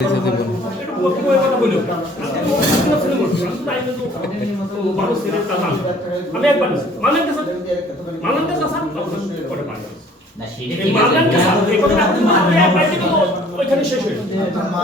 সাথে বলুন একটু বক্তব্যের কথা বলুন আমি একবার মানলেন তো স্যার করে পারবেন না সেটা এই ঠিক মানলেন তো স্যার আছে এই কথা আপনি মানলেন একবার থেকে ওইখানে শেষ হয়ে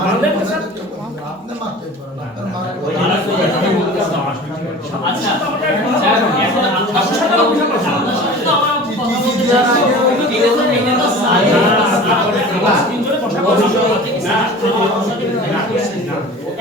মানলেন তো স্যার আপনি মারতে পারেন আচ্ছা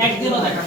একদিনও দেখা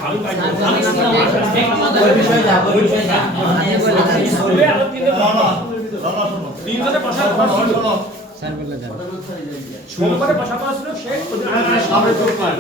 তিনজনে বসা কথা ছিল স্যার বললে যান সোমবারে বসা কথা ছিল সে সামনে চোখ পায়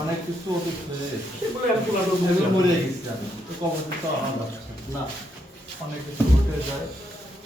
অনেক কিছু অতীত হয়ে গেছে সেগুলো আর কি বলবো সেগুলো মরে গেছে আমি তো কবর তো না অনেক কিছু ঘটে যায়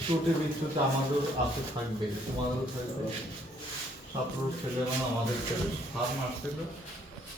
ছোটে বিচ্ছুতে আমাদের আছে থাকবে তোমাদেরও থাকবে ছাত্র ছেলে এবং আমাদের ছেলে ফার্ম আসছে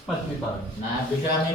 পারতে পারে না বিষয় আমি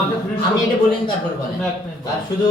আমাকে এটা বলেন তারপর বলেন না, আপনি বলেন। আর শুধু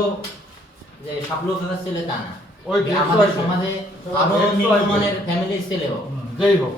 যে সব লোক ছেলে তা না ওই যে দেখতে আমাদের আসবে। সমাজে আরো দেখতে নিম্নমানের আসবে। ফ্যামিলির ছেলেও যাই হোক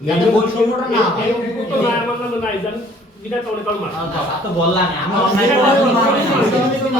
যাতে বৈষম্যটা না হয় তো না আমার নাম নাই জান বিদায় তাহলে কাল মার না, তা তো বললাম আমি অন্যায় করার কোনো মানে না।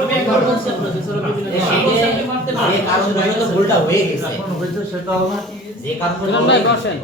আমি একবার বলছি আপনাকে, যে কারণ বলে ভুলটা হয়ে গেছে এখন হয়েছে সেটা হলো যে কারণ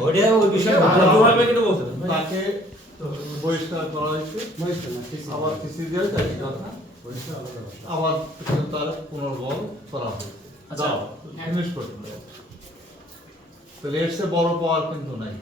ওইটা ওই বিষয়ে ভালো তাকে বহিষ্কার করা হয়েছে আবার কিছু দিয়ে তাই কথা আবার তার পুনর্বল করা হয়েছে যাও ফিনিশ করতে হবে তাহলে এর চেয়ে বড় পাওয়ার কিন্তু নাই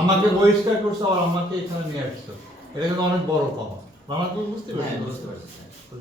আমাকে বহিষ্কার করছে আবার আমাকে এখানে নিয়ে আসছো এটা কিন্তু অনেক বড় পাওয়া আমার তো বুঝতে হ্যাঁ, পারছি বুঝতে পারছি।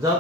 যাক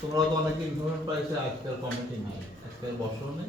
তোমরা তো অনেকে ইনফরমেশন পাইছে আজকের কমিটি নেই আজকের বছর নেই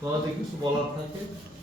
তোমাদের কিছু বলার থাকে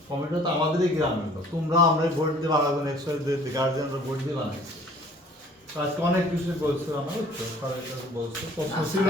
কমিটিটা তো আমাদেরই গ্রামের লোক তোমরা আমরা ভোট দিয়ে বানাবেন এক্সট্রা গার্জিয়ানরা ভোট দিয়ে বানাইছে তো আজকে অনেক কিছু বলছো আমরা বুঝছো বলছো প্রশ্ন ছিল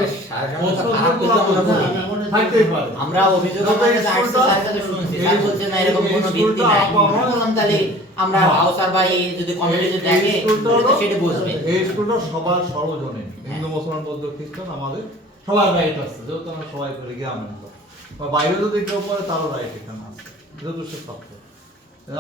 থাকতেই পারে আমরা অভিযোগ আমাদের কাছে আসছে স্যারের কাছে শুনছি স্যার বলছে না এরকম কোনো ভিত্তি নাই বললাম তাহলে আমরা হাউসার ভাই যদি কমিটিতে দেখে তাহলে তো সেটা বুঝবে এই স্কুলটা সবার সর্বজনীন হিন্দু মুসলমান বৌদ্ধ খ্রিস্টান আমাদের সবার রাইট আছে যেহেতু আমরা সবাই করে গ্রামের লোক বা বাইরে যদি কেউ পড়ে তারও রাইট এখানে আছে যেহেতু সে ছাত্র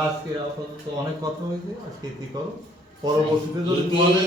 আজকে আপাতত অনেক কথা হয়েছে আজকে এটি করো পরবর্তীতে যদি তোমাদের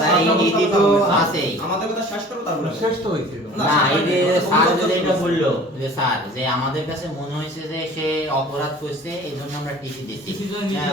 স্যার এই নীতি তো আছেই আমাদের কথা শেষ করো তারপরে শেষ তো হয়েছিল না এই যে স্যার যদি এটা বললো যে স্যার যে আমাদের কাছে মনে হয়েছে যে সে অপরাধ করছে এই জন্য আমরা টিসি দিচ্ছি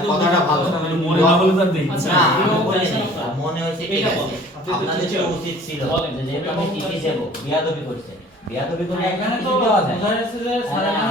কথাটা ভালো মনে না হলে তার দেই না আমি বলিনি মনে হয়েছে ঠিক আছে আপনাদের তো উচিত ছিল যে যেহেতু আমি টিসি দেবো বিয়াদবি করছে বিয়াদবি করলে এখানে তো দেওয়া যায়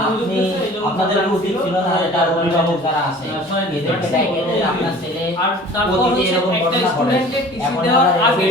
আপনি আপনাদের উচিত ছিল না যে তার অভিভাবক যারা আছে এদেরকে ডাইকে যে আপনার ছেলে আর তারপর প্রতিদিন হচ্ছে এরকম একটা ঘটনা ঘটে স্টুডেন্টের টিসি এখন দেওয়ার আমরা আগে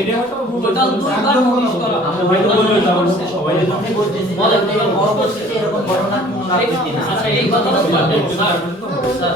টোটাল দুইবার নোটিশ করা আমরা হয়তো বলতে সবাই এরকম বলতেছি বলেন যে পরবর্তীতে এরকম ঘটনা পুনরাবৃত্তি না আচ্ছা এই কথাটা বলবেন স্যার স্যার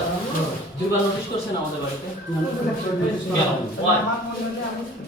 দুইবার নোটিশ করছেন আমাদের বাড়িতে কেন Why?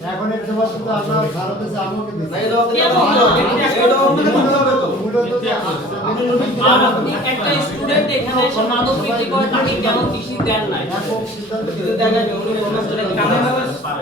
এখন একটা বছর তো আমরা ভারতে যাবো কি আর আপনি একটা স্টুডেন্ট এখানে এসে মাদক বিক্রি করে তাকে কেন টিসি দেন নাই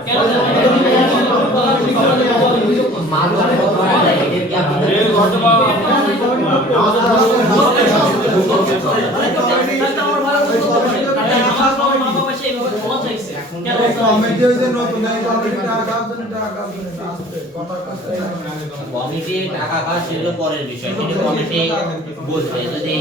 কেন এদেরকে আপনাদের কমিটি হইছে নতুন এই কমিটি টাকা কাটছেন আসছে কথা কাটছে কমিটি টাকা কাজ সেগুলো পরের বিষয় কিন্তু কমিটি বলছে যদি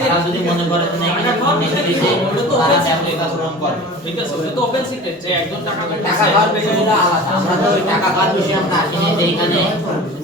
তারা যদি মনে করে যে না এখানে নির্দিষ্ট তারা ব্যবসায়িক আচরণ করে ঠিক আছে ওটা তো ওপেন সিক্রেট যে একজন টাকা টাকা খাওয়ার বিষয়টা আলাদা আমরা তো ওই টাকা খাওয়ার বিষয়ে আমরা আসিনি যে এখানে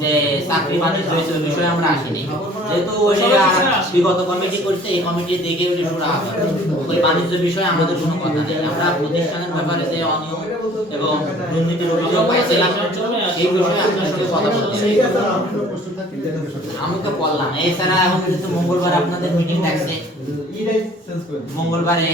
যে চাকরি বাণিজ্য হয়েছে ওই বিষয়ে আমরা আসিনি যেহেতু ওই বিগত কমিটি করছে এই কমিটি দেখে ওই শুরু হবে ওই বাণিজ্য বিষয়ে আমাদের কোনো কথা নেই আমরা প্রতিষ্ঠানের ব্যাপারে যে অনিয়ম এবং দুর্নীতির অভিযোগ পাইছিলাম এই বিষয়ে আপনার সাথে কথা বলতে চাই আমি তো বললাম এছাড়া এখন যেহেতু মঙ্গলবার আপনাদের মিটিং থাকছে মঙ্গলবারে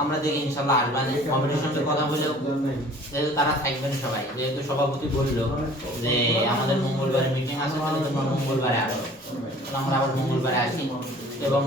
আমরা দেখি ইনশাআল্লাহ আসবেন কমিটির সঙ্গে কথা বলেও যেহেতু তারা থাকবেন সবাই যেহেতু সভাপতি বললো যে আমাদের মঙ্গলবারে মিটিং আছে তাহলে তোমরা মঙ্গলবারে আসো তাহলে আমরা আবার মঙ্গলবারে আসি এবং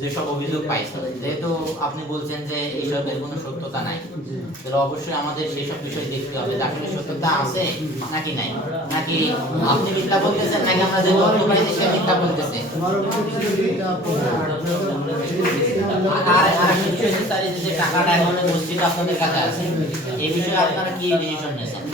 যেসব অভিযোগ পাইছেন, যেহেতু আপনি বলছেন যে এইসবের কোনো সত্যতা নাই, তাহলে অবশ্যই আমাদের সেই সব বিষয় দেখতে হবে যে আসলে সত্যতা আছে নাকি নাই, নাকি আপনি মিথ্যা বলতেছেন নাকি আমরা যে তথ্য পাইছি সে মিথ্যা বলতেছে। আর আরেকটা বিষয় হচ্ছে স্যার, এই যে টাকাটা এখন উপস্থিত আপনাদের কাছে আছে, এই বিষয়ে আপনারা কি ডিসিশন নিয়েছেন?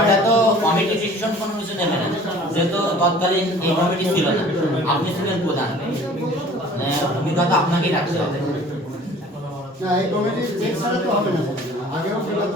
এটা তো কমিটি ডিসিশন কোনো কিছু নেবে না, যেহেতু তৎকালীন এই কমিটি ছিল না, আপনি ছিলেন প্রধান, ভূমিকা তো আপনাকেই রাখতে হবে।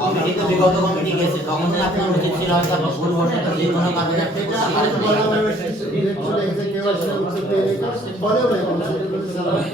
কমিটি তো বিগত কমিটি গেছে, তখন আপনার উচিত ছিল হয়তো আপনার ভুল ঘটনা যে কোনো কারণে আপনি করতে পারেন নাই।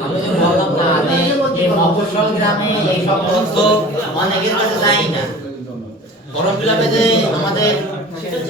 আমি তো বললাম না, আমি এই মফস্বল গ্রামে এই সব তথ্য অনেকের কাছে যাই না। ফর্ম ফিলাপে যে আমাদের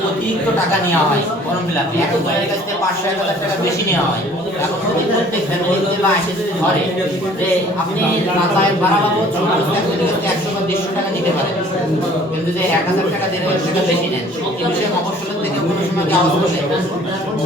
অতিরিক্ত টাকা নেওয়া হয়, ফর্ম ফিলাপে এখন বাইরের কাছ থেকে 500-1000 টাকা বেশি নেওয়া হয়। এখন যদি প্রত্যেক ফ্যামিলিতে বা এসে যদি ধরে যে আপনি যাতায়াত ভাড়া বাবদ 100 বা 150 টাকা দিতে পারেন, কিন্তু যে 1000 টাকা 1500 টাকা বেশি নেন, এই বিষয়ে মফস্বলের থেকে কোনো সময় কি আওয়াজ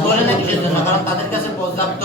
তোলে না? কিসের জন্য? কারণ তাদের কাছে পর্যাপ্ত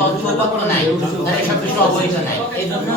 তথ্য উপাত্ত নাই, তারা এসব বিষয়ে অবহিত নাই, এই জন্য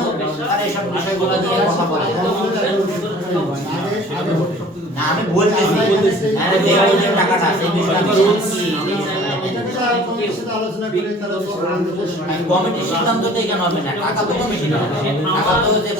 তারা এসব বিষয়গুলো নিয়ে কথা বলে। না, আমি বলতেছি যে টাকাটা সেই বিষয়ে কমিটির সিদ্ধান্ত তো এখানে হবে না, টাকা তো কমিটি হবে, টাকা তো যে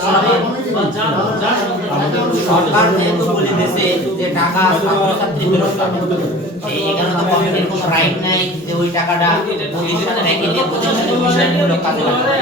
সরকার যেহেতু বলে দিয়েছে যে টাকা ছাত্রছাত্রী ফেরত পাবে, এখানে তো কমিটির কোনো রাইট নাই যে ওই টাকাটা প্রতিষ্ঠানে রেখে দিয়ে প্রতিষ্ঠানের বিষয়মূলক কাজে লাগাবে।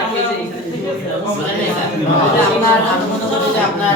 আপনার আমি মনে করি যে আপনার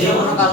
যে কোনো কাজ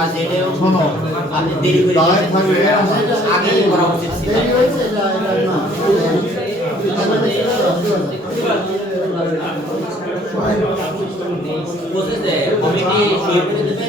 আর যেটাও আপনি দেরি করে আগেই করা উচিত ছিল। কমিটি সই করে দেবে।